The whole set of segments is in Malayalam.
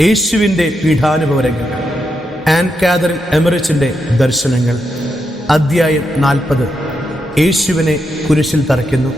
യേശുവിൻ്റെ പീഠാനുഭവരങ്ങൾ. ആൻ കാതറിൻ എമറിച്ചിൻ്റെ ദർശനങ്ങൾ. അധ്യായം 40. യേശുവിനെ കുരിശിൽ തറയ്ക്കുന്നു.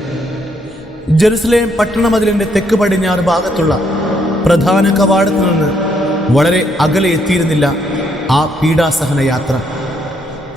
ജെറുസലേം പട്ടണമതിലിൻ്റെ തെക്ക് പടിഞ്ഞാറ് ഭാഗത്തുള്ള പ്രധാന കവാടത്തിൽ നിന്ന് വളരെ അകലെ എത്തിയിരുന്നില്ല ആ പീഡാസഹന യാത്ര.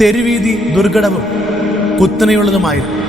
തെരുവീതി ദുർഘടവും കുത്തനെയുള്ളതുമായിരുന്നു.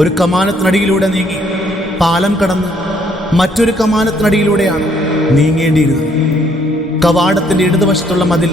ഒരു കമാനത്തിനടിയിലൂടെ നീങ്ങി പാലം കടന്ന് മറ്റൊരു കമാനത്തിനടിയിലൂടെയാണ് നീങ്ങേണ്ടിയിരുന്നത്. കവാടത്തിൻ്റെ ഇടതുവശത്തുള്ള മതിൽ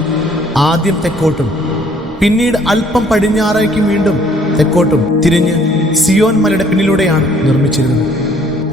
ആദ്യം തെക്കോട്ടും പിന്നീട് അല്പം പടിഞ്ഞാറേക്കും വീണ്ടും തെക്കോട്ടും തിരിഞ്ഞ് സിയോൻ മലയുടെ പിന്നിലൂടെയാണ് നിർമ്മിച്ചിരുന്നത്.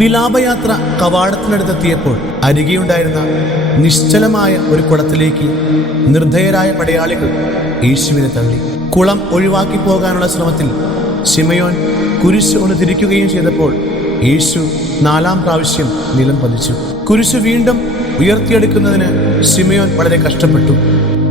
വിലാപയാത്ര കവാടത്തിനടുത്തെത്തിയപ്പോൾ അരികെയുണ്ടായിരുന്ന നിശ്ചലമായ ഒരു കുളത്തിലേക്ക് നിർദ്ധയരായ പടയാളികൾ യേശുവിനെ തള്ളി. കുളം ഒഴിവാക്കി പോകാനുള്ള ശ്രമത്തിൽ ശിമയോൻ കുരിശ് ഒന്ന് തിരിക്കുകയും ചെയ്തപ്പോൾ യേശു 4-ാം പ്രാവശ്യം നിലം പതിച്ചു. കുരിശ് വീണ്ടും ഉയർത്തിയെടുക്കുന്നതിന് ശിമയോൻ വളരെ കഷ്ടപ്പെട്ടു.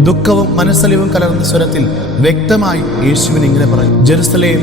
ദുഃഖവും മനസ്സലിവും കലർന്ന സ്വരത്തിൽ വ്യക്തമായി യേശുവിന് ഇങ്ങനെ പറഞ്ഞു: ജെറുസലേം,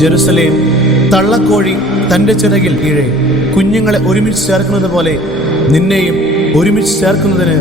ജെറുസലേം, തള്ളക്കോഴി തൻ്റെ ചിറകിൽ കീഴെ കുഞ്ഞുങ്ങളെ ഒരുമിച്ച് ചേർക്കുന്നത് പോലെ നിന്നെയും ഒരുമിച്ച് ചേർക്കുന്നതിന്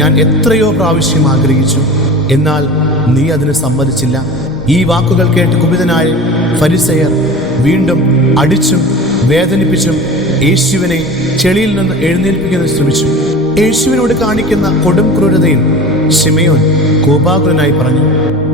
ഞാൻ എത്രയോ പ്രാവശ്യം ആഗ്രഹിച്ചു, എന്നാൽ നീ അതിന് സമ്മതിച്ചില്ല. ഈ വാക്കുകൾ കേട്ട് കുപിതനായ ഫരിസയർ വീണ്ടും അടിച്ചും വേദനിപ്പിച്ചും യേശുവിനെ ചെളിയിൽ നിന്ന് എഴുന്നേൽപ്പിക്കാൻ ശ്രമിച്ചു. യേശുവിനോട് കാണിക്കുന്ന കൊടും ക്രൂരതയിൽ ശിമയോൻ കോപാകുലനായി പറഞ്ഞു: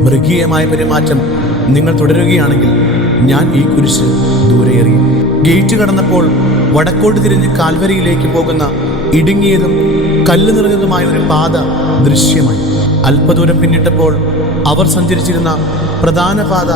മൃഗീയമായ പെരുമാറ്റം നിങ്ങൾ തുടരുകയാണെങ്കിൽ ഞാൻ ഈ കുരിശ് ദൂരെ എറിയും. ഗേറ്റ് കടന്നപ്പോൾ വടക്കോട്ട് തിരിഞ്ഞ് കാൽവരിയിലേക്ക് പോകുന്ന ഇടുങ്ങിയതും കല്ല് നിറഞ്ഞതുമായ ഒരു പാത ദൃശ്യമായി. അല്പദൂരം പിന്നിട്ടപ്പോൾ അവർ സഞ്ചരിച്ചിരുന്ന പ്രധാന പാത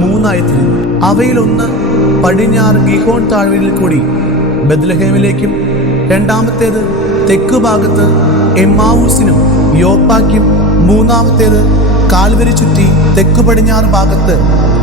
3ആയി തിരിഞ്ഞു. അവയിലൊന്ന് പടിഞ്ഞാറ് ഗിഹോൺ താഴ്വരയിൽ കൂടി ബെത്ലഹേമിലേക്കും, രണ്ടാമത്തേത് തെക്കുഭാഗത്ത് എമ്മാവൂസിനും യോപ്പായ്ക്കും, മൂന്നാമത്തേത് കാൽവരി ചുറ്റി തെക്കു പടിഞ്ഞാറ് ഭാഗത്ത്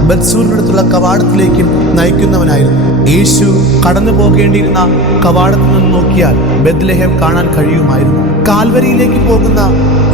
ബത്സൂറിനടുത്തുള്ള കവാടത്തിലേക്കും നയിക്കുന്നവനായിരുന്നു. യേശു കടന്നു പോകേണ്ടിയിരുന്ന കവാടത്തിൽ നിന്ന് നോക്കിയാൽ ബെത്ലഹേം കാണാൻ കഴിയുമായിരുന്നു. കാൽവരിയിലേക്ക് പോകുന്ന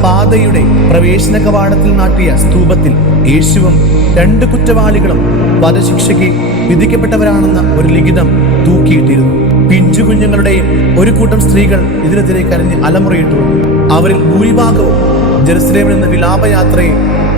പാതയുടെ പ്രവേശന കവാടത്തിൽ നാട്ടിയ സ്തൂപത്തിൽ യേശുവും 2 കുറ്റവാളികളും വധശിക്ഷയ്ക്ക് വിധിക്കപ്പെട്ടവരാണെന്ന ഒരു ലിഖിതം തൂക്കിയിട്ടിരുന്നു. പിഞ്ചു കുഞ്ഞുങ്ങളുടെയും ഒരു കൂട്ടം സ്ത്രീകൾ ഇതിനെതിരെ കരഞ്ഞ് അലമുറയിട്ടു. അവരിൽ ഭൂരിഭാഗവും ജെറുസലേമിൽ നിന്ന് വിലാപയാത്രയെ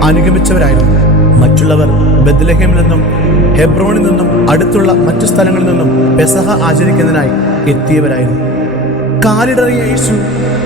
അനുഗമിച്ചവരായിരുന്നു. മറ്റുള്ളവർ ബെത്ലഹേമിൽ നിന്നും ഹെബ്രോണിൽ നിന്നും അടുത്തുള്ള മറ്റു സ്ഥലങ്ങളിൽ നിന്നും പെസഹ ആചരിക്കുന്നതിനായി എത്തിയവരായിരുന്നു. കാലിടറിയ യേശു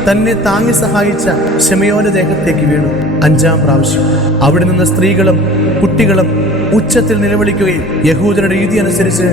തന്നെ താങ്ങി സഹായിച്ച ശിമയോന്റെ ദേഹത്തേക്ക് വീണു 5-ാം പ്രാവശ്യം. അവിടെ നിന്ന് സ്ത്രീകളും കുട്ടികളും ഉച്ചത്തിൽ നിലവിളിക്കുകയും യഹൂദരുടെ രീതി അനുസരിച്ച്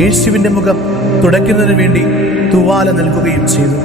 യേശുവിന്റെ മുഖം തുടയ്ക്കുന്നതിന് വേണ്ടി തുവാല നൽകുകയും ചെയ്തു.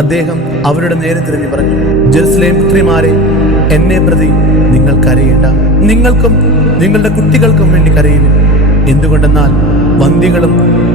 അദ്ദേഹം അവരുടെ നേരെ തിരിഞ്ഞു പറഞ്ഞു: ജെറുസലേം പുത്രിമാരെ, എന്നെ പ്രതി നിങ്ങൾ കരയേണ്ട. നിങ്ങൾക്കും നിങ്ങളുടെ കുട്ടികൾക്കും വേണ്ടി കരയുവിൻ. എന്തുകൊണ്ടെന്നാൽ വന്ധ്യകളും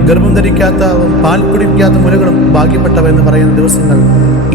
ഗർഭം ധരിക്കാത്തവരും പാൽ കുടിക്കാത്ത മുലകളും ഭാഗ്യപ്പെട്ടവ എന്ന് പറയുന്ന ദിവസങ്ങൾ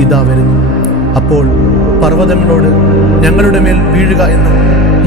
ഇതാ വരുന്നു. അപ്പോൾ പർവ്വതങ്ങളോട് ഞങ്ങളുടെ മേൽ വീഴുക എന്നും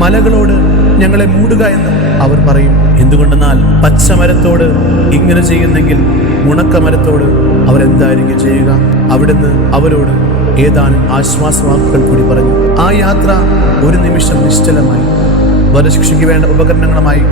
മലകളോട് ഞങ്ങളെ മൂടുക എന്നും അവർ പറയും. എന്തുകൊണ്ടെന്നാൽ പച്ചമരത്തോട് ഇങ്ങനെ ചെയ്യുന്നെങ്കിൽ ഉണക്കമരത്തോട് അവരെന്തായിരിക്കും ചെയ്യുക? അവിടുന്ന് അവരോട് ഏതാനും ആശ്വാസവാക്കുകൾ കൂടി പറഞ്ഞു. ആ യാത്ര ഒരു നിമിഷം നിശ്ചലമായി. വധശിക്ഷയ്ക്ക് വേണ്ട ഉപകരണങ്ങളുമായി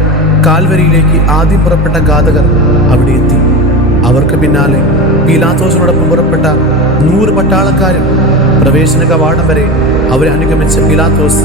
കാൽവരിയിലേക്ക് ആദ്യം പുറപ്പെട്ട ഘാതകർ അവിടെ എത്തി. അവർക്ക് പിന്നാലെ പീലാത്തോസിനോടൊപ്പം പുറപ്പെട്ട 100 പട്ടാളക്കാരും. പ്രവേശന കവാടം വരെ അവരെ അനുഗമിച്ച പീലാത്തോസ്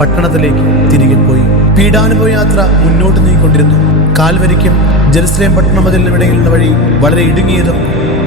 പട്ടണത്തിലേക്ക് തിരികെ പോയി. പീഡാനുഭവ യാത്ര മുന്നോട്ട് നീങ്ങിക്കൊണ്ടിരുന്നു. കാൽവരിക്കും ജെറുസലേം പട്ടണമതിലിനും ഇടയിലുള്ള വഴി വളരെ ഇടുങ്ങിയതും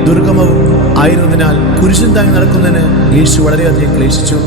ദുർഗമവും ആയിരുന്നതിനാൽ കുരിശും താങ്ങി നടക്കുന്നതിന് യേശു വളരെയധികം ക്ലേശിച്ചു.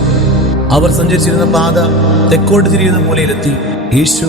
അവർ സഞ്ചരിച്ചിരുന്ന പാത തെക്കോട്ട് തിരിയുന്ന മൂലയിലെത്തി. യേശു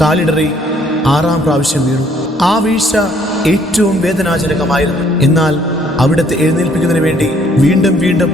കാലിടറി 6-ാം പ്രാവശ്യം വീണു. ആ വീഴ്ച ഏറ്റവും വേദനാജനകമായിരുന്നു. എന്നാൽ അവിടുത്തെ എഴുന്നേൽപ്പിക്കുന്നതിന് വേണ്ടി വീണ്ടും വീണ്ടും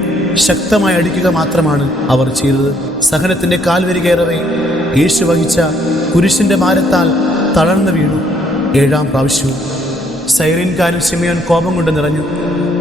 ശക്തമായി അടിക്കുക മാത്രമാണ് അവർ ചെയ്തത്. സഹനത്തിന്റെ കാൽവരി കയറവേ യേശു വഹിച്ച കുരിശിന്റെ ഭാരത്താൽ തളർന്നു വീണു 7-ാം പ്രാവശ്യവും. സൈറീൻകാരൻ ശിമയോൻ കോപം കൊണ്ട് നിറഞ്ഞു.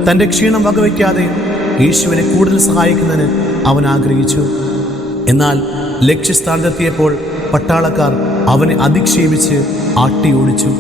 തൻ്റെ ക്ഷീണം വകവയ്ക്കാതെ യേശുവിനെ കൂടുതൽ സഹായിക്കുന്നതിന് അവൻ ആഗ്രഹിച്ചു. എന്നാൽ ലക്ഷ്യസ്ഥാനത്തെത്തിയപ്പോൾ പട്ടാളക്കാർ അവനെ അധിക്ഷേപിച്ച് ആട്ടി ഓടിച്ചു.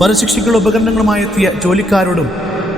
വധശിക്ഷയ്ക്കുള്ള ഉപകരണങ്ങളുമായി എത്തിയ ജോലിക്കാരോടും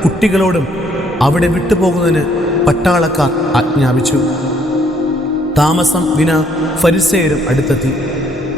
കുട്ടികളോടും അവിടെ വിട്ടുപോകുന്നതിന് പട്ടാളക്കാർ ആജ്ഞാപിച്ചു. താമസം വിന ഫരിസേയരും അടുത്തെത്തി.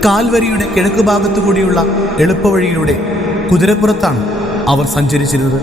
കാൽവരിയുടെ കിഴക്ക് ഭാഗത്തു കൂടിയുള്ള എളുപ്പവഴിയിലൂടെ കുതിരപ്പുറത്താണ് അവർ സഞ്ചരിച്ചിരുന്നത്.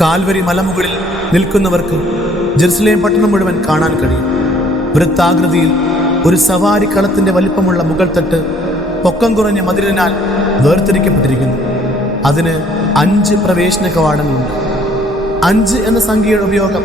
കാൽവരി മലമുകളിൽ നിൽക്കുന്നവർക്ക് ജെറുസലേം പട്ടണം മുഴുവൻ കാണാൻ കഴിയും. വൃത്താകൃതിയിൽ ഒരു സവാരി കളത്തിന്റെ വലിപ്പമുള്ള മുകൾ തട്ട് പൊക്കം കുറഞ്ഞ മതിലിനാൽ വേർതിരിക്കപ്പെട്ടിരിക്കുന്നു. അതിന് 5 പ്രവേശന കവാടങ്ങളുണ്ട്. 5 എന്ന സംഖ്യയുടെ ഉപയോഗം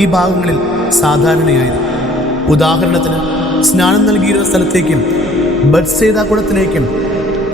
ഈ ഭാഗങ്ങളിൽ സാധാരണയായിരുന്നു. ഉദാഹരണത്തിന്, സ്നാനം നൽകിയിരുന്ന സ്ഥലത്തേക്കും ബത്സേദ കുളത്തിലേക്കും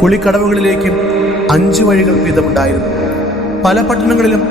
കുളിക്കടവുകളിലേക്കും 5 വഴികൾ വീതമുണ്ടായിരുന്നു. പല പട്ടണങ്ങളിലും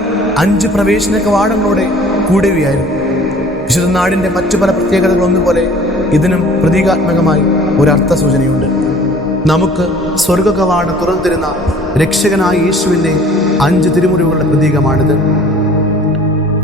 5 പ്രവേശന കവാടങ്ങളോടെ കൂടിയവയായിരുന്നു. വിശുദ്ധ നാടിൻ്റെ മറ്റു പല പ്രത്യേകതകളൊന്നുപോലെ ഇതിനും പ്രതീകാത്മകമായി ഒരർത്ഥ സൂചനയുണ്ട്. നമുക്ക് സ്വർഗ കവാടം തുറന്നിരുന്ന രക്ഷകനായ യേശുവിൻ്റെ 5 തിരുമുറിവുകളുടെ പ്രതീകമാണിത്.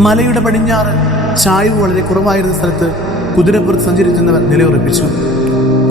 മലയുടെ പടിഞ്ഞാറ് ചായ്വ് വളരെ കുറവായിരുന്ന സ്ഥലത്ത് കുതിരപ്പുറത്ത് സഞ്ചരിക്കുന്നവർ നിലയുറപ്പിച്ചു.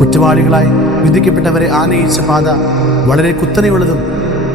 കുറ്റവാളികളായി വിധിക്കപ്പെട്ടവരെ ആനയിച്ച പാത വളരെ കുത്തനെയുള്ളതും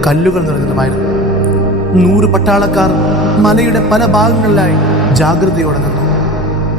കല്ലുകൾ നിറഞ്ഞതുമായിരുന്നു. 100 പട്ടാളക്കാർ മലയുടെ പല ഭാഗങ്ങളിലായി ജാഗ്രതയോടെ നിന്നു.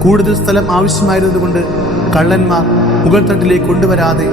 കൂടുതൽ സ്ഥലം ആവശ്യമായിരുന്നതുകൊണ്ട് കള്ളന്മാർ മുകൾ തട്ടിലേക്ക് കൊണ്ടുവരാതെ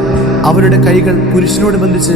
അവരുടെ കൈകൾ കുരിശിനോട് ബന്ധിച്ച്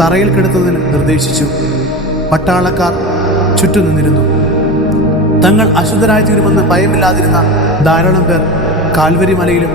തറയിൽ കിടത്തുന്നതിന് നിർദ്ദേശിച്ചു. പട്ടാളക്കാർ ചുറ്റും നിന്നിരുന്നു. തങ്ങൾ അശുദ്ധരായി തീരുമെന്ന് ഭയമില്ലാതിരുന്ന ധാരാളം പേർ കാൽവരി മലയിലും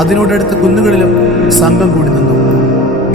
അതിനോടടുത്ത കുന്നുകളിലും സംഘം കൂടി നിന്നു.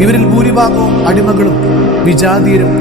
ഇവരിൽ ഭൂരിഭാഗവും അടിമകളും വിജാതീയരും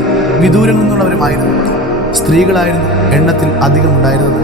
വിദൂരങ്ങളിൽ നിന്നുള്ളവരുമായിരുന്നു. സ്ത്രീകളായിരുന്നു എണ്ണത്തിൽ അധികമുണ്ടായിരുന്നത്.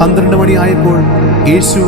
12 മണിയായപ്പോൾ യേശു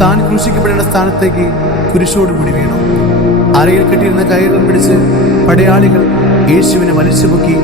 താൻ ക്രൂശിക്കപ്പെടേണ്ട സ്ഥാനത്തേക്ക് കുരിശോടുകൂടി വീണു. അരയിൽ കെട്ടിയിരുന്ന കയറുകൾ പിടിച്ച് പടയാളികൾ യേശുവിനെ വലിച്ചുപൊക്കി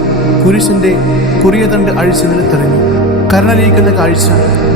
കുരിശിന്റെ കുറിയതണ്ട് അഴിച്ച് നിലത്തെറിഞ്ഞു. കരണലിയിക്കുന്ന കാഴ്ച.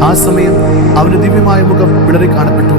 ആ സമയം അവന് ദിവ്യമായ മുഖം വിളറി കാണപ്പെട്ടു.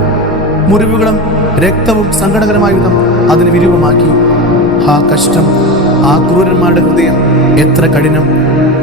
മുറിവുകളും രക്തവും സങ്കടകരമായ വിധം അതിന് വിരൂപമാക്കി. ആ കഷ്ടം! ആ ക്രൂരന്മാരുടെ ഹൃദയം എത്ര കഠിനം!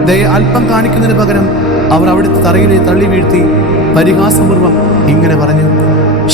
ദയ അല്പം കാണിക്കുന്നതിന് പകരം അവർ അവിടുത്തെ തറയിലെ തള്ളി വീഴ്ത്തി പരിഹാസപൂർവം ഇങ്ങനെ പറഞ്ഞു: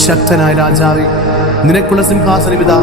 ശക്തനായ രാജാവേ, നിനക്കുള്ള സിംഹാസനം ഇതാ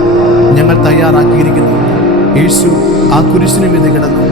ഞങ്ങൾ തയ്യാറാക്കിയിരിക്കുന്നു. യേശു ആ കുരിശിന് മീതെ കിടന്നു.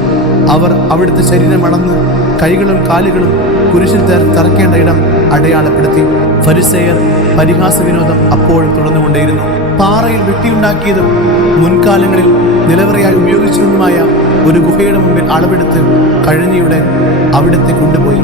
അവർ അവിടുത്തെ ശരീരം അളന്ന് കൈകളും കാലുകളും കുരിശിൽ തറക്കേണ്ട ഇടം അടയാളപ്പെടുത്തി. ഫരിസേയർ പരിഹാസ വിനോദം അപ്പോഴും തുടർന്നുകൊണ്ടേയിരുന്നു. പാറയിൽ വെട്ടിയുണ്ടാക്കിയതും മുൻകാലങ്ങളിൽ നിലവറയായി ഉപയോഗിച്ചതുമായ ഒരു ഗുഹയുടെ മുമ്പിൽ അളവെടുത്ത് കഴിഞ്ഞയുടൻ അവിടത്തെ കൊണ്ടുപോയി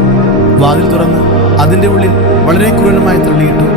വാതിൽ തുറന്ന് അതിൻ്റെ ഉള്ളിൽ വളരെ ക്രൂരമായി തള്ളിയിട്ടു.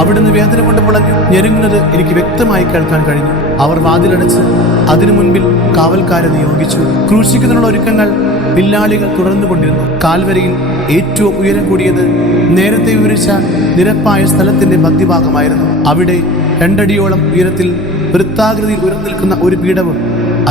അവിടുന്ന് വേദന കൊണ്ട് പുളഞ്ഞു ഞെരുങ്ങുന്നത് എനിക്ക് വ്യക്തമായി കേൾക്കാൻ കഴിഞ്ഞു. അവർ വാതിലടച്ച് അതിനു മുൻപിൽ കാവൽക്കാരെ നിയോഗിച്ചു. ക്രൂശിക്കുന്നതിനുള്ള ഒരുക്കങ്ങൾ പില്ലാളികൾ തുടർന്നുകൊണ്ടിരുന്നു. കാൽവരിയിൽ ഏറ്റവും ഉയരം കൂടിയത് നേരത്തെ വിവരിച്ച നിരപ്പായ സ്ഥലത്തിന്റെ മധ്യഭാഗമായിരുന്നു. അവിടെ 2 അടിയോളം ഉയരത്തിൽ വൃത്താകൃതിയിൽ ഉയർന്നു നിൽക്കുന്ന ഒരു പീഠവും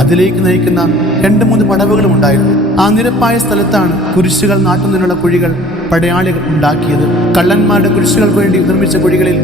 അതിലേക്ക് നയിക്കുന്ന 2-3 പടവുകളും ഉണ്ടായിരുന്നു. ആ നിരപ്പായ സ്ഥലത്താണ് കുരിശുകൾ നാട്ടുന്നതിനുള്ള കുഴികൾ പടയാളികൾ ഉണ്ടാക്കിയത്. കള്ളന്മാരുടെ കുരിശുകൾക്ക് വേണ്ടി നിർമ്മിച്ച കുഴികളിൽ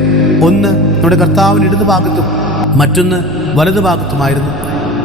ഒന്ന് നമ്മുടെ കർത്താവിന് ഇടതുഭാഗത്തും മറ്റൊന്ന് വലതുഭാഗത്തുമായിരുന്നു.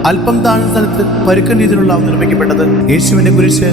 അല്പം താഴ്ന്ന സ്ഥലത്ത് പരുക്കൻ രീതിയിലുള്ള നിർമ്മിക്കപ്പെട്ടത്. യേശുവിന്റെ കുരിശ്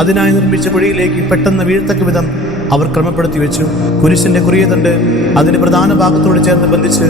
അതിനായി നിർമ്മിച്ച കുഴിയിലേക്ക് പെട്ടെന്ന് വീഴ്ത്തക്ക വിധം അവർ ക്രമപ്പെടുത്തി വെച്ചു. കുരിശിന്റെ കുറിയതണ്ട് അതിന്റെ പ്രധാന ഭാഗത്തോട് ചേർന്ന് ബന്ധിച്ച്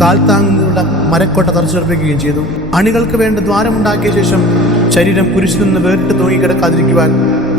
കാൽത്താങ്ങുന്നുള്ള മരക്കോട്ട തറച്ചുറപ്പിക്കുകയും ചെയ്തു. അണികൾക്ക് വേണ്ട ദ്വാരമുണ്ടാക്കിയ ശേഷം ശരീരം കുരിശിൽ നിന്ന് വേറിട്ട് തൂങ്ങിക്കിടക്കാതിരിക്കുവാൻ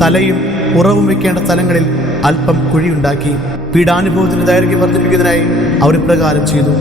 തലയും ഉറവും വെക്കേണ്ട സ്ഥലങ്ങളിൽ അല്പം കുഴിയുണ്ടാക്കി. പീഡാനുഭവത്തിന്റെ ദൈർഘ്യം വർദ്ധിപ്പിക്കുന്നതിനായി അവർ ഇപ്രകാരം ചെയ്തു.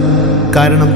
കാരണം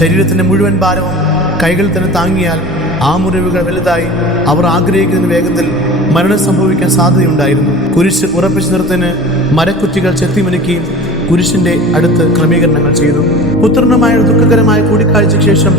ശരീരത്തിന്റെ മുഴുവൻ ഭാരവും കൈകളിൽ തന്നെ താങ്ങിയാൽ ആ മുറിവുകൾ വലുതായി അവർ ആഗ്രഹിക്കുന്ന വേഗത്തിൽ മരണം സംഭവിക്കാൻ സാധ്യതയുണ്ടായിരുന്നു. കുരിശ് ഉറപ്പിച്ചു നിർത്തുന്നതിന് മരക്കുറ്റികൾ ചെത്തിമിനുക്കുകയും കുരിശിന്റെ അടുത്ത് ക്രമീകരണങ്ങൾ ചെയ്തു. പുത്രനുമായ ദുഃഖകരമായ കൂടിക്കാഴ്ചയ്ക്ക് ശേഷം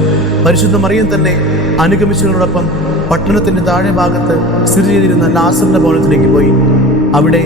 പരിശുദ്ധ മറിയം തന്നെ അനുഗമിച്ചതിനോടൊപ്പം പട്ടണത്തിന്റെ താഴെ ഭാഗത്ത് സ്ഥിതി ചെയ്തിരുന്ന ലാസറിന്റെ ഭവനത്തിലേക്ക് പോയി. അവിടെ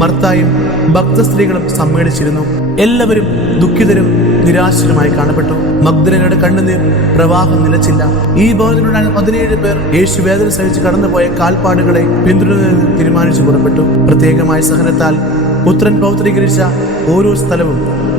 മർത്തായും ഭക്തസ്ത്രീകളും സമ്മേളിച്ചിരുന്നു. എല്ലാവരും ദുഃഖിതരും നിരാശരുമായി കാണപ്പെട്ടു. മഗ്ദലേനയുടെ കണ്ണുനീർ പ്രവാഹം നിലച്ചില്ല. ഈ ഭവനത്തിലുണ്ടായ 17 പേർ യേശു വേദന സഹിച്ച് കടന്നുപോയ കാൽപ്പാടുകളെ പിന്തുടരുന്നതിന് തീരുമാനിച്ചു പുറപ്പെട്ടു. പ്രത്യേകമായ സഹനത്താൽ പുത്രൻ പൗത്രീകരിച്ച ഓരോ സ്ഥലവും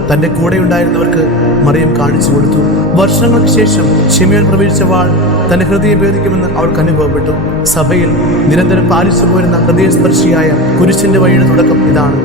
തന്റെ കൂടെയുണ്ടായിരുന്നവർക്ക് മറിയം കാണിച്ചു കൊടുത്തു. വർഷങ്ങൾക്ക് ശേഷം ശിമയോൻ പ്രവചിച്ച വാൾ തന്റെ ഹൃദയം ഭേദിക്കുമെന്ന് അവൾക്ക് അനുഭവപ്പെട്ടു. സഭയിൽ നിരന്തരം പാലിച്ചു പോരുന്ന ഹൃദയസ്പർശിയായ കുരിശിന്റെ വഴിയുടെ തുടക്കം ഇതാണ്.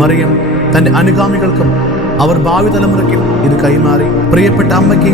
മറിയം തന്റെ അനുഗാമികൾക്കും അവർ ഭാവി തലമുറയ്ക്കും ഇത് കൈമാറി. പ്രിയപ്പെട്ട അമ്മയ്ക്ക്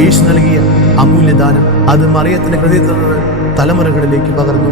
യേശു നൽകിയ അമൂല്യദാനം അത് മറിയത്തിന്റെ ഹൃദയത്തിൽ നിന്ന് തലമുറകളിലേക്ക് പകർന്നു.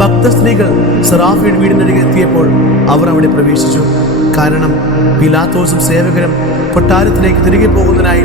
ഭക്തസ്ത്രീകൾ സെറാഫിയുടെ വീടിനരികെ എത്തിയപ്പോൾ അവർ അവിടെ പ്രവേശിച്ചു. കാരണം പിലാത്തോസും സേവകരും കൊട്ടാരത്തിലേക്ക് തിരികെ പോകുന്നതിനായി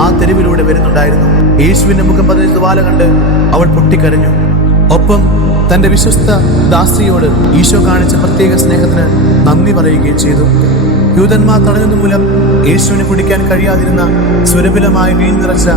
ആ തെരുവിലൂടെ വരുന്നുണ്ടായിരുന്നു. യേശുവിന്റെ മുഖം പതിച്ച വാല കണ്ട് അവൾ പൊട്ടിക്കരഞ്ഞു. ഒപ്പം തന്റെ വിശ്വസ്ത ദാസിയോട് ഈശോ കാണിച്ച പ്രത്യേക സ്നേഹത്തിന് നന്ദി പറയുകയും ചെയ്തു. യൂതന്മാർ തടഞ്ഞതു മൂലം യേശുവിനെ കുടിക്കാൻ കഴിയാതിരുന്ന സുരഭിലമായ വീഞ്ഞ് നിറച്ച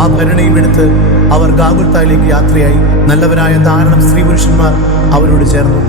ആ ഭരണിയും എടുത്ത് അവർ ഗാഗുൽത്തായിലേക്ക് യാത്രയായി. നല്ലവരായ ധാരാളം സ്ത്രീ പുരുഷന്മാർ അവരോട് ചേർന്നു.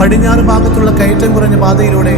പടിഞ്ഞാറ് ഭാഗത്തുള്ള കയറ്റം കുറഞ്ഞ പാതയിലൂടെ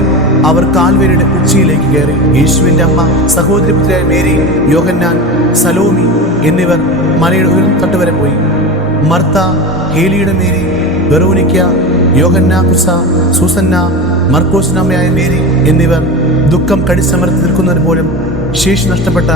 അവർ കാൽവരിയുടെ ഉച്ചിയിലേക്ക് കയറി. യേശുവിന്റെ അമ്മ, സഹോദരിപുത്രിയായ മേരി, യോഹന്നാൻ, സലോമി എന്നിവർ മലയുടെ ഉയർത്തട്ട് വരെ പോയി. മർത്ത, ഹേലിയുടെ മേരി, വെറോനിക്ക, യോഹന്ന, കുസ, സൂസന്ന, മർക്കോസിന്റെ അമ്മയായ മേരി എന്നിവർ ദുഃഖം കടിച്ചമർത്തി നിൽക്കുന്നവർ പോലും ശേഷി നഷ്ടപ്പെട്ട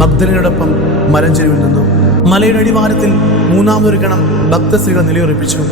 മഗ്ദലയോടൊപ്പം മലഞ്ചെരുവിൽ നിന്നു. മലയുടെ അടിവാരത്തിൽ മൂന്നാമതൊരു ഗണം ഭക്തസ്ത്രീകൾ നിലയുറപ്പിച്ചു.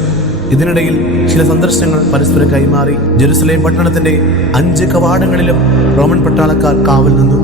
ഇതിനിടയിൽ ചില സന്ദർശനങ്ങൾ പരസ്പരം കൈമാറി. ജെറുസലേം പട്ടണത്തിന്റെ 5 കവാടങ്ങളിലും റോമൻ പട്ടാളക്കാർ കാവൽ നിന്നു.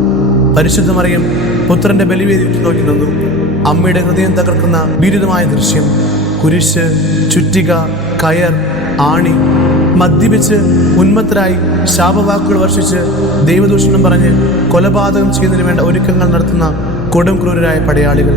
പരിശുദ്ധ മറിയം പുത്രന്റെ ബലിവേദി ഉറ്റുനോക്കി നിന്നു. അമ്മയുടെ ഹൃദയം തകർക്കുന്ന ഭീരുതമായ ദൃശ്യം. കുരിശ്, ചുറ്റിക, കയർ, ആണി, മദ്യപിച്ച് ഉന്മത്തരായി ശാപവാക്കുകൾ വർഷിച്ച് ദൈവദൂഷണം പറഞ്ഞ് കൊലപാതകം ചെയ്യുന്നതിന് വേണ്ട ഒരുക്കങ്ങൾ നടത്തുന്ന കൊടും ക്രൂരരായ പടയാളികൾ.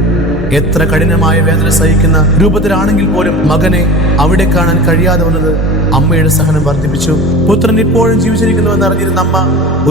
എത്ര കഠിനമായ വേദന സഹിക്കുന്ന രൂപത്തിലാണെങ്കിൽ പോലും മകനെ അവിടെ കാണാൻ കഴിയാതെ വന്നത് അമ്മയുടെ സഹനം വർദ്ധിപ്പിച്ചു. പുത്രൻ ഇപ്പോഴും ജീവിച്ചിരിക്കുന്നുവെന്ന് അറിഞ്ഞിരുന്ന അമ്മ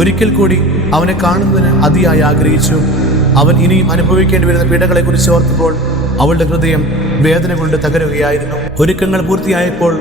ഒരിക്കൽ കൂടി അവനെ കാണുന്നതിന് അതിയായി ആഗ്രഹിച്ചു. അവൻ ഇനിയും അനുഭവിക്കേണ്ടി വരുന്ന പീഡകളെ കുറിച്ച് ഓർത്തപ്പോൾ അവളുടെ ഹൃദയം വേദന കൊണ്ട് തകരുകയായിരുന്നു. ഒരുക്കങ്ങൾ പൂർത്തിയായപ്പോൾ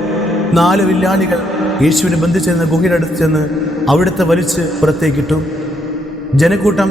4 വില്ലാളികൾ യേശുവിനെ ബന്ധിച്ചിരുന്ന ഗുഹയുടെ അടുത്ത് ചെന്ന് അവിടുത്തെ വലിച്ച് പുറത്തേക്കിട്ടു. ജനക്കൂട്ടം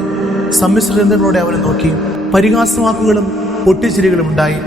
സമ്മിശ്രചിന്തകളോടെ അവനെ നോക്കി. പരിഹാസവാക്കുകളും പൊട്ടിച്ചിരികളും ഉണ്ടായി.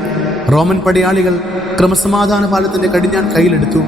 റോമൻ പടയാളികൾ ക്രമസമാധാന പാലത്തിന്റെ കടിഞ്ഞാൺ കയ്യിലെടുത്തു.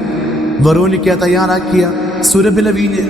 വെറോനിക്ക തയ്യാറാക്കിയ സുരഭില വീഞ്ഞ്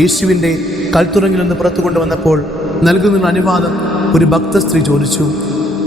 യേശുവിൻ്റെ കൽത്തുറങ്ങിൽ നിന്ന് പുറത്തു കൊണ്ടുവന്നപ്പോൾ നൽകുന്ന അനുവാദം ഒരു ഭക്ത സ്ത്രീ ചോദിച്ചു.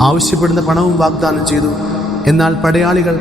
ആവശ്യപ്പെടുന്ന പണവും വാഗ്ദാനം ചെയ്തു. എന്നാൽ പടയാളികൾ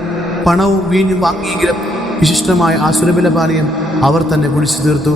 പണവും വീഞ്ഞും വാങ്ങിയെങ്കിലും വിശിഷ്ടമായ ആ സുരഭില പാനീയം അവർ തന്നെ കുടിച്ചു തീർത്തു.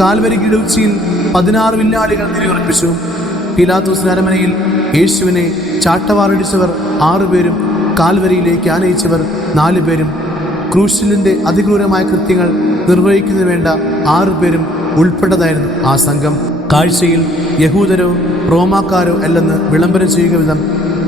കാൽവരിയുടെ ഉച്ചിയിൽ 16 വില്ലാളികൾ നിലയുറപ്പിച്ചു. പീലാത്തോസിന്റെ അരമനയിൽ യേശുവിനെ ചാട്ടവാറടിച്ചവർ 6 പേരും കാൽവരിയിലേക്ക് ആനയിച്ചവർ 4 പേരും ക്രൂശിലിന്റെ അതിക്രൂരമായ കൃത്യങ്ങൾ നിർവഹിക്കുന്നതിന് വേണ്ട 6 പേരും ഉൾപ്പെട്ടതായിരുന്നു ആ സംഘം. കാഴ്ചയിൽ യഹൂദരോ റോമാക്കാരോ അല്ലെന്ന് വിളംബരം ചെയ്യുക വിധം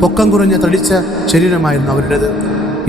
പൊക്കം കുറഞ്ഞ തടിച്ച ശരീരമായിരുന്നു അവരുടേത്.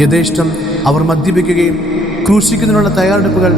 യഥേഷ്ടം അവർ മദ്യപിക്കുകയും ക്രൂശിക്കുന്നതിനുള്ള തയ്യാറെടുപ്പുകൾ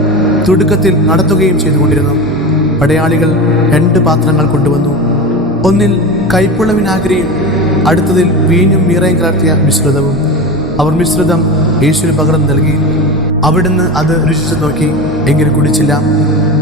തുടക്കത്തിൽ നടത്തുകയും ചെയ്തുകൊണ്ടിരുന്നു. പടയാളികൾ 2 പാത്രങ്ങൾ കൊണ്ടുവന്നു. ഒന്നിൽ കൈപ്പുള്ള വിനാഗിരിയും അടുത്തതിൽ വീഞ്ഞും മീറയും കലർത്തിയ മിശ്രിതവും. അവർ മിശ്രിതം യേശുവിന് പകർന്നു നൽകി. അവിടുന്ന് അത് രുചിച്ചു നോക്കി, എങ്കിലും കുടിച്ചില്ല.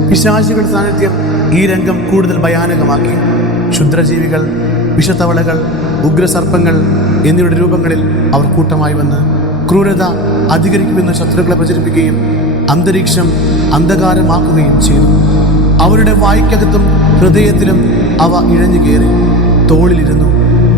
പിശാചുകളുടെ സാന്നിധ്യം ഈ രംഗം കൂടുതൽ ഭയാനകമാക്കി. ക്ഷുദ്രജീവികൾ, വിഷത്തവളകൾ, ഉഗ്രസർപ്പങ്ങൾ എന്നിവയുടെ രൂപങ്ങളിൽ അവർ കൂട്ടമായി വന്ന് ക്രൂരത അധികരിക്കുമെന്ന് ശത്രുക്കളെ പ്രചരിപ്പിക്കുകയും അന്തരീക്ഷം അന്ധകാരമാക്കുകയും ചെയ്തു. അവരുടെ വായ്ക്കകത്തും ഹൃദയത്തിലും അവ ഇഴഞ്ഞു കയറി തോളിലിരുന്നു.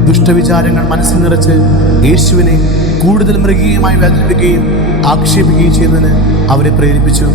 ദുഷ്ടവിചാരങ്ങൾ മനസ്സിൽ നിറച്ച് യേശുവിനെ കൂടുതൽ മൃഗീയമായി വേദനിപ്പിക്കുകയും ആക്ഷേപിക്കുകയും ചെയ്യുന്നതിന് അവരെ പ്രേരിപ്പിച്ചു.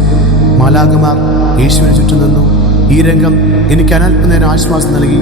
മാലാഖമാർ യേശുവിന് ചുറ്റും നിന്നു. ഈ രംഗം എനിക്ക് അനൽപ്പനേരം ആശ്വാസം നൽകി.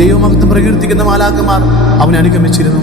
ദൈവമഹത്വം പ്രകീർത്തിക്കുന്ന മാലാഖമാർ അവനെ അനുഗമിച്ചിരുന്നു.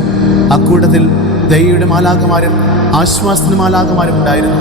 അക്കൂട്ടത്തിൽ ദയയുടെ മാലാഖമാരും ആശ്വാസത്തിന് മാലാഖമാരും ഉണ്ടായിരുന്നു.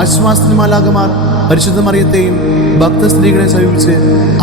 ആശ്വാസത്തിന് മാലാഖമാർ പരിശുദ്ധ മറിയത്തെയും ഭക്തസ്ത്രീകളെ സമീപിച്ച്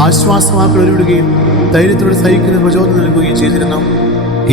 ആശ്വാസവാക്കുകൾ ഉരുവിടുകയും ധൈര്യത്തോടെ സഹിക്കുന്ന പ്രചോദനം നൽകുകയും ചെയ്തിരുന്നു.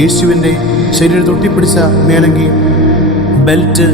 യേശുവിൻ്റെ ശരീരം ഒട്ടിപ്പിടിച്ച മേലങ്കി, ബെൽറ്റ്,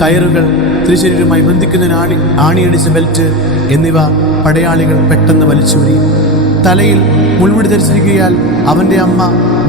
കയറുകൾ, തിരുശരീരവുമായി ബന്ധിക്കുന്നതിന് ആണിയടിച്ച ബെൽറ്റ് എന്നിവ പടയാളികൾ പെട്ടെന്ന് വലിച്ചൂരി. തലയിൽ മുൾമുടി ധരിച്ചിരിക്കുകയാൽ അവൻ്റെ അമ്മ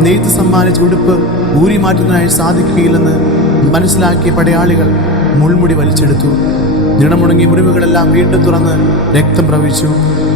നെയ്ത്ത് സമ്മാനിച്ച ഉടുപ്പ് ഊരി മാറ്റുന്നതിനായി സാധിക്കുകയില്ലെന്ന് മനസ്സിലാക്കിയ പടയാളികൾ മുൾമുടി വലിച്ചെടുത്തു. നിണമുടങ്ങിയ മുറിവുകളെല്ലാം വീണ്ടും തുറന്ന് രക്തം പ്രവഹിച്ചു.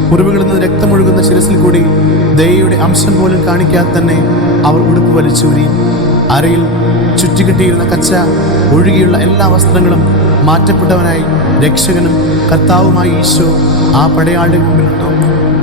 മുറിവുകളിൽ നിന്ന് രക്തമൊഴുകുന്ന ശിരസിൽ കൂടി ദയയുടെ അംശം പോലും കാണിക്കാതെ തന്നെ അവർ ഉടുപ്പ് വലിച്ചൂരി. അരയിൽ ചുറ്റിക്കെട്ടിയിരുന്ന കച്ച ഒഴികെയുള്ള എല്ലാ വസ്ത്രങ്ങളും മാറ്റപ്പെട്ടവനായി രക്ഷകനും കർത്താവുമായി ഈശോ ആ പടയാളിയുടെ മുമ്പിൽ നിന്നു.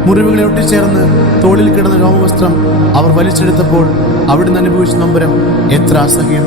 മുറിവുകളെ ഒട്ടിച്ചേർന്ന് തോളിൽ കിടന്ന രോമവസ്ത്രം അവർ വലിച്ചെടുത്തപ്പോൾ അവിടുന്ന് അനുഭവിച്ച നൊമ്പരം എത്ര അസഹ്യം!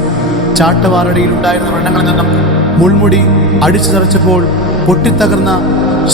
ചാട്ടവാറടിയിൽ ഉണ്ടായിരുന്ന വ്രണങ്ങളിൽ നിന്നും മുൾമുടി അടിച്ചു തെറിച്ചപ്പോൾ പൊട്ടിത്തകർന്ന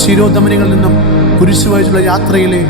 ശിരോധമനികളിൽ നിന്നും കുരിശുവഴിച്ചുള്ള യാത്രയിലെ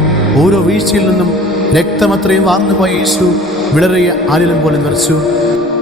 ഓരോ വീഴ്ചയിൽ നിന്നും രക്തമത്രയും വാർന്നുപോയ യേശു വിളറിയ ആലിലും പോലെ നിറച്ചു.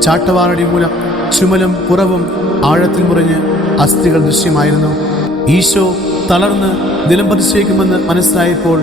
ചാട്ടവാറടി മൂലം ചുമലും പുറവും ആഴത്തിൽ മുറിഞ്ഞ് അസ്ഥികൾ ദൃശ്യമായിരുന്നു. ഈശോ തളർന്ന് നിലംപതിച്ചേക്കുമെന്ന് മനസ്സിലായപ്പോൾ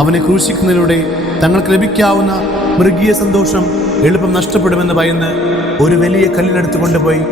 അവനെ ക്രൂശിക്കുന്നതിലൂടെ തങ്ങൾക്ക് ലഭിക്കാവുന്ന മൃഗീയ സന്തോഷം എളുപ്പം നഷ്ടപ്പെടുമെന്ന് ഭയന്ന് ഒരു വലിയ കല്ലിനെടുത്ത് കൊണ്ടുപോയി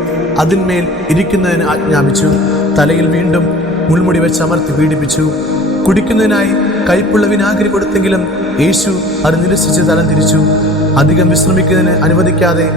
അതിന്മേൽ ഇരിക്കുന്നതിന് ആജ്ഞാപിച്ചു. തലയിൽ വീണ്ടും മുൾമുടി വെച്ച് അമർത്തി പീഡിപ്പിച്ചു. കുടിക്കുന്നതിനായി കയ്പുള്ള വിനാഗിരി കൊടുത്തെങ്കിലും യേശു അത് നിരസിച്ച് തലം തിരിച്ചു. അധികം വിശ്രമിക്കുന്നതിന് അനുവദിക്കാതെ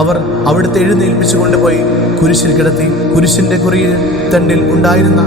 അവർ അവിടുത്തെ എഴുന്നേൽപ്പിച്ചു കൊണ്ടുപോയി കുരിശിൽ കിടത്തി. കുരിശിന്റെ കുറിയ തണ്ടിൽ ഉണ്ടായിരുന്ന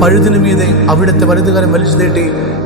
പഴുതിനു മീതെ അവിടുത്തെ വലതുകരം വലിച്ചു നീട്ടി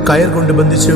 കയർ കൊണ്ട് ബന്ധിച്ചു.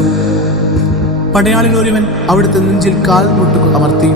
പടയാളികൾ ഒരുവൻ അവിടുത്തെ നെഞ്ചിൽ കാൽ മുട്ട് അമർത്തി,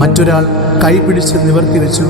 മറ്റൊരാൾ കൈ പിടിച്ച് നിവർത്തി വെച്ചു.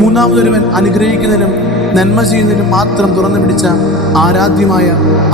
മൂന്നാമതൊരുവൻ അനുഗ്രഹിക്കുന്നതിനും നന്മ ചെയ്യുന്നതിനും മാത്രം തുറന്നു പിടിച്ച ആരാധ്യമായ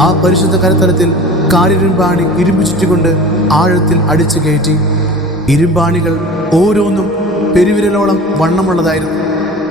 ആ പരിശുദ്ധ കരത്തലത്തിൽ കാലിരുമ്പാണി ഇരുമ്പ് ചുറ്റിക്കൊണ്ട് ആഴത്തിൽ അടിച്ചു കയറ്റി. ഇരുമ്പാണികൾ ഓരോന്നും പെരുവിരലോളം വണ്ണമുള്ളതായിരുന്നു.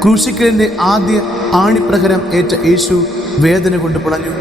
ക്രൂശിക്കലിന്റെ ആദ്യ ആണിപ്രഹരം ഏറ്റ യേശു വേദന കൊണ്ട് പുളഞ്ഞു.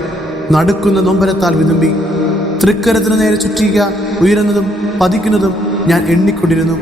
നടുക്കുന്ന നൊമ്പരത്താൽ വിതുമ്പി. തൃക്കരത്തിന് നേരെ ചുറ്റിക ഉയരുന്നതും പതിക്കുന്നതും ഞാൻ എണ്ണിക്കൊണ്ടിരുന്നു.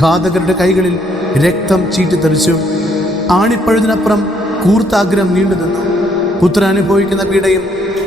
ഘാതകരുടെ കൈകളിൽ രക്തം ചീറ്റിത്തെറിച്ചു. ആണിപ്പഴുതിനപ്പുറം കൂർത്താഗ്രഹം നീണ്ടു നിന്നു. പുത്രൻ അനുഭവിക്കുന്ന പീഡയും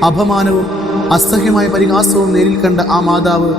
അപമാനവും അസഹ്യമായ പരിഹാസവും നേരിൽ കണ്ട ആ മാതാവ്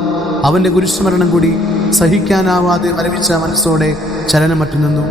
അവൻ്റെ കുരിശുമരണം കൂടി സഹിക്കാനാവാതെ മരവിച്ച മനസ്സോടെ ചലനമറ്റു നിന്നു.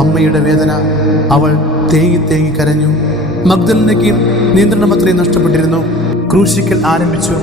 അമ്മയുടെ വേദന അവൾ തേങ്ങി തേങ്ങി കരഞ്ഞു. മഗ്ദലനയ്ക്ക് നിയന്ത്രണമത്രയും നഷ്ടപ്പെട്ടിരുന്നു. ക്രൂശിക്കൽ ആരംഭിച്ചു.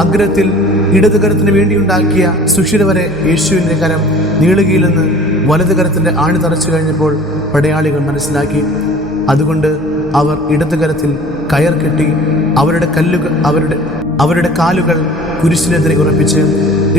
അഗ്രത്തിൽ ഇടതുകരത്തിന് വേണ്ടിയുണ്ടാക്കിയ സുഷിര വരെ യേശുവിൻ്റെ കരം നീളുകയില്ലെന്ന് വലതുകരത്തിൻ്റെ ആണി തറച്ചു കഴിഞ്ഞപ്പോൾ പടയാളികൾ മനസ്സിലാക്കി. അതുകൊണ്ട് അവർ ഇടതുകരത്തിൽ കയർ കെട്ടി അവരുടെ കാലുകൾ കുരിശിനെതിരെ ഉറപ്പിച്ച്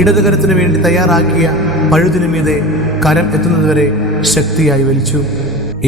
ഇടതുകരത്തിന് വേണ്ടി തയ്യാറാക്കിയ പഴുതിനു മീതെ കരം എത്തുന്നതുവരെ ശക്തിയായി വലിച്ചു.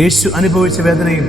യേശു അനുഭവിച്ച വേദനയും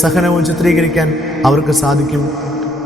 സഹനവും ചിത്രീകരിക്കാൻ അവർക്ക് സാധിക്കും.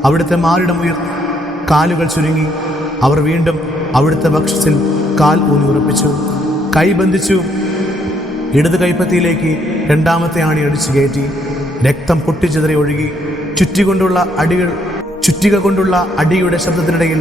അവിടുത്തെ മാറിടം ഉയർന്നു, കാലുകൾ ചുരുങ്ങി. അവർ വീണ്ടും അവിടുത്തെ വക്ഷത്തിൽ കാൽ ഊന്നി ഉറപ്പിച്ചു. കൈ ബന്ധിച്ചു. ഇടത് കൈപ്പത്തിയിലേക്ക് രണ്ടാമത്തെ ആണി അടിച്ചു കയറ്റി. രക്തം പൊട്ടിച്ചിതറി ഒഴുകി. ചുറ്റിക കൊണ്ടുള്ള അടിയുടെ ശബ്ദത്തിനിടയിൽ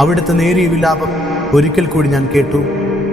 അവിടുത്തെ നേരിയ വിലാപം ഒരിക്കൽ കൂടി ഞാൻ കേട്ടു.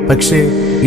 പക്ഷേ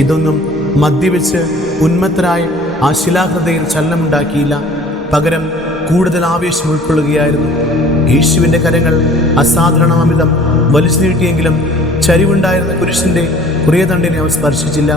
ഇതൊന്നും മദ്യവെച്ച് ഉന്മത്തരായ ആ ശിലാഹൃദയിൽ ചലനമുണ്ടാക്കിയില്ല. പകരം കൂടുതൽ ആവേശം ഉൾക്കൊള്ളുകയായിരുന്നു. യേശുവിൻ്റെ കരങ്ങൾ അസാധാരണമിതം വലിച്ചു നീട്ടിയെങ്കിലും ചരിവുണ്ടായിരുന്ന കുരിശിൻ്റെ കുറിയതണ്ടിനെ അവർ സ്പർശിച്ചില്ല.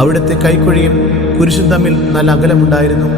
അവിടുത്തെ കൈക്കുഴിയും കുരിശും തമ്മിൽ നല്ല അകലമുണ്ടായിരുന്നു.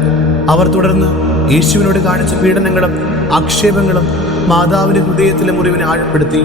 അവർ തുടർന്ന് യേശുവിനോട് കാണിച്ച പീഡനങ്ങളും ആക്ഷേപങ്ങളും മാതാവിൻ്റെ ഹൃദയത്തിലെ മുറിവിനെ ആഴപ്പെടുത്തി.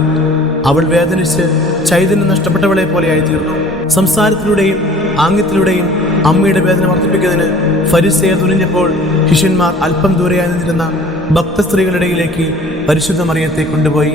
അവൾ വേദനിച്ച് ചൈതന്യം നഷ്ടപ്പെട്ടവളെ പോലെയായി തീർന്നു. സംസാരത്തിലൂടെയും ആംഗ്യത്തിലൂടെയും അമ്മയുടെ വേദന വർദ്ധിപ്പിക്കുന്നതിന് ഫരിസേയർ തുനിഞ്ഞപ്പോൾ ശിഷ്യന്മാർ അല്പം ദൂരെയായി നിന്നിരുന്ന ഭക്തസ്ത്രീകളിടയിലേക്ക് പരിശുദ്ധ മറിയത്തെ കൊണ്ടുപോയി.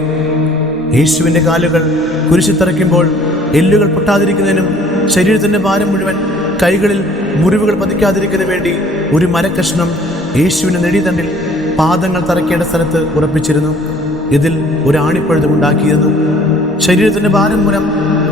യേശുവിൻ്റെ കാലുകൾ കുരിശിത്തറയ്ക്കുമ്പോൾ എല്ലുകൾ പൊട്ടാതിരിക്കുന്നതിനും ശരീരത്തിൻ്റെ ഭാരം മുഴുവൻ കൈകളിൽ മുറിവുകൾ പതിക്കാതിരിക്കുന്നതിന് വേണ്ടി ഒരു മരക്കഷ്ണം യേശുവിൻ്റെ നെടിതണ്ടിൽ പാദങ്ങൾ തറയ്ക്കേണ്ട സ്ഥലത്ത് ഉറപ്പിച്ചിരുന്നു. ഇതിൽ ഒരു ആണിപ്പഴുതും ഉണ്ടാക്കിയിരുന്നു. ശരീരത്തിൻ്റെ ഭാരം മൂലം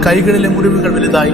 കൈകളിലെ മുറിവുകൾ വലുതായി.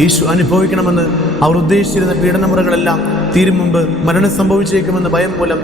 യേശു അനുഭവിക്കണമെന്ന് അവർ ഉദ്ദേശിച്ചിരുന്ന പീഡനമുറകളെല്ലാം തീരും മുമ്പ് മരണം സംഭവിച്ചേക്കുമെന്ന ഭയം മൂലം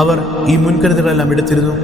അവർ ഈ മുൻകരുതലുകളെല്ലാം എടുത്തിരുന്നു.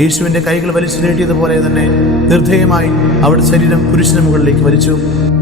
യേശുവിൻ്റെ കൈകൾ വലിച്ചു നീട്ടിയതുപോലെ തന്നെ നിർദ്ധേയമായി അവരുടെ ശരീരം കുരിശിന് മുകളിലേക്ക് വലിച്ചു.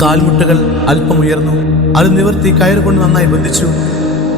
കാൽമുട്ടുകൾ അല്പം ഉയർന്നു. അത് നിവർത്തി കയറുകൊണ്ട് നന്നായി ബന്ധിച്ചു.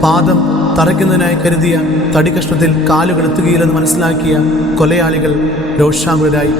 പാദം തറയ്ക്കുന്നതിനായി കരുതിയ തടികഷ്ണത്തിൽ കാലുകൾ എത്തുകയില്ലെന്ന് മനസ്സിലാക്കിയ കൊലയാളികൾ രോഷാകുലരായി.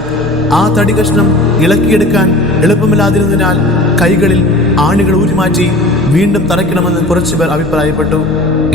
ആ തടികഷ്ണം ഇളക്കിയെടുക്കാൻ എളുപ്പമില്ലാതിരുന്നതിനാൽ കൈകളിൽ ആണികൾ ഊരിമാറ്റി വീണ്ടും തറയ്ക്കണമെന്ന് കുറച്ചുപേർ അഭിപ്രായപ്പെട്ടു.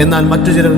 എന്നാൽ മറ്റു ചിലർ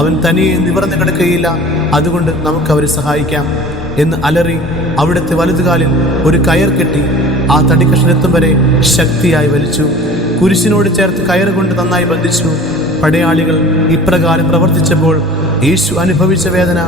അവൻ തനിയെ നിവർന്നു കിടക്കുകയില്ല, അതുകൊണ്ട് നമുക്കവരെ സഹായിക്കാം എന്ന് അലറി അവിടുത്തെ വലതുകാലിൽ ഒരു കയർ കെട്ടി ആ തടികഷ്ണെത്തും വരെ ശക്തിയായി വലിച്ചു. കുരിശിനോട് ചേർത്ത് കയറുകൊണ്ട് നന്നായി ബന്ധിച്ചു. പടയാളികൾ ഇപ്രകാരം പ്രവർത്തിച്ചപ്പോൾ യേശു അനുഭവിച്ച വേദന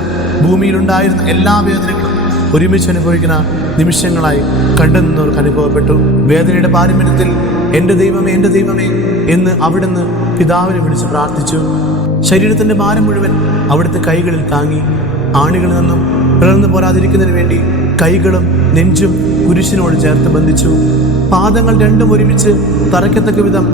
ഭൂമിയിലുണ്ടായിരുന്ന എല്ലാ വേദനകളും ഒരുമിച്ച് അനുഭവിക്കുന്ന നിമിഷങ്ങളായി കണ്ടുനിന്നവർക്ക് അനുഭവപ്പെട്ടു. വേദനയുടെ പാരമ്യത്തിൽ എൻ്റെ ദൈവമേ, എൻ്റെ ദൈവമേ എന്ന് അവിടുന്ന് പിതാവിനെ വിളിച്ച് പ്രാർത്ഥിച്ചു. ശരീരത്തിൻ്റെ ഭാരം മുഴുവൻ അവിടുത്തെ കൈകളിൽ താങ്ങി. ആണികളിൽ നിന്നും പിളർന്നു പോരാതിരിക്കുന്നതിന് വേണ്ടി കൈകളും നെഞ്ചും കുരിശിനോട് ചേർത്ത് ബന്ധിച്ചു. പാദങ്ങൾ രണ്ടും ഒരുമിച്ച് തറയ്ക്കത്തക്ക വിധം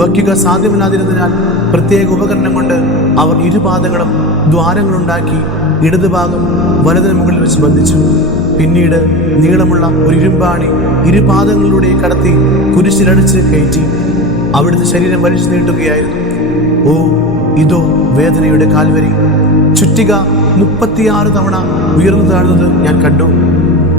വയ്ക്കുക സാധ്യമല്ലാതിരുന്നതിനാൽ പ്രത്യേക ഉപകരണം കൊണ്ട് അവർ ഇരുപാദങ്ങളും ദ്വാരങ്ങളുണ്ടാക്കി ഇടതുഭാഗം വലതിന് മുകളിൽ വെച്ച് ബന്ധിച്ചു. പിന്നീട് നീളമുള്ള ഒരു ഇരുമ്പാണി ഇരുപാദങ്ങളിലൂടെ കടത്തി കുരിശിലടിച്ച് കയറ്റി അവിടുത്തെ ശരീരം വലിച്ചു നീട്ടുകയായിരുന്നു. ഓ, ഇതോ വേദനയുടെ കാൽവരി. ചുറ്റിക 36 തവണ ഉയർന്നു താഴ്ന്നത് ഞാൻ കണ്ടു.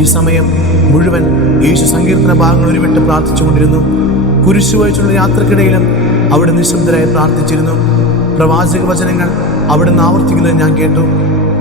ഈ സമയം മുഴുവൻ യേശു സങ്കീർത്തന ഭാഗങ്ങൾ ഉരുവിട്ട് പ്രാർത്ഥിച്ചുകൊണ്ടിരുന്നു. കുരിശു വഹിച്ചുള്ള യാത്രക്കിടയിലും അവിടെ നിശബ്ദരായി പ്രാർത്ഥിച്ചിരുന്നു. പ്രവാചക വചനങ്ങൾ അവിടുന്ന് ആവർത്തിക്കുന്നത് ഞാൻ കേട്ടു.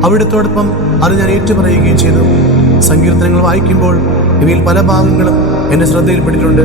അവിടുത്തോടൊപ്പം അത് ഞാൻ ഏറ്റുപറയുകയും ചെയ്തു. സങ്കീർത്തനങ്ങൾ വായിക്കുമ്പോൾ ഇവയിൽ പല ഭാഗങ്ങളും എൻ്റെ ശ്രദ്ധയിൽപ്പെട്ടിട്ടുണ്ട്.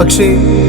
പക്ഷേ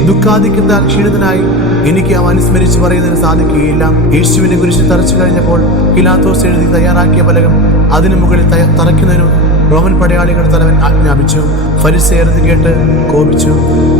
ദുഃഖാധിക്യത്താൽ ക്ഷീണിതനായി എനിക്ക് അവ അനുസ്മരിച്ച് പറയുന്നതിന് സാധിക്കുകയില്ല. യേശുവിനെ കുരിശിൽ തറച്ചു കഴിഞ്ഞപ്പോൾ പിലാത്തോസ് എഴുതി തയ്യാറാക്കിയ ഫലകം അതിനു മുകളിൽ തറയ്ക്കുന്നതിനും റോമൻ പടയാളികളുടെ തലവൻ ആജ്ഞാപിച്ചു. ഫരിസേയർ ഇത് കേട്ട് കോപിച്ചു.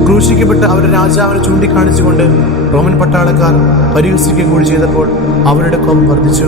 ക്രൂശിക്കപ്പെട്ട് അവരുടെ രാജാവിനെ ചൂണ്ടിക്കാണിച്ചുകൊണ്ട് റോമൻ പട്ടാളക്കാർ പരിഹസിക്കുകയും കൂടി ചെയ്തപ്പോൾ അവരുടെ കോപം വർദ്ധിച്ചു.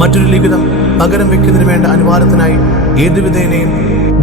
മറ്റൊരു ലിഖിതം പകരം വെക്കുന്നതിന് വേണ്ട അനുവാദത്തിനായി ഏതുവിധേനയും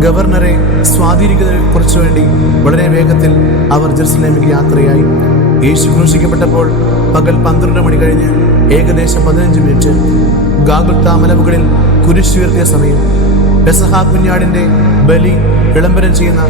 ഗവർണറെ സ്വാധീനിക്കുന്നതിനെ കുറിച്ചു വേണ്ടി വളരെ വേഗത്തിൽ അവർ ജെറുസലേമിലേക്ക് യാത്രയായി. യേശു ക്രൂശിക്കപ്പെട്ടപ്പോൾ പകൽ 12 മണി കഴിഞ്ഞ് ഏകദേശം 15 മിനിറ്റ്. ഗാഗുൽത്താ മലമുകളിൽ കുരിശുയർത്തിയ സമയം. പെസഹ കുഞ്ഞാടിന്റെ ബലി വിളംബരം ചെയ്യുന്ന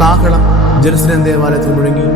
കാഹളം ജെറുസലേം ദേവാലയത്തിൽ മുഴങ്ങി.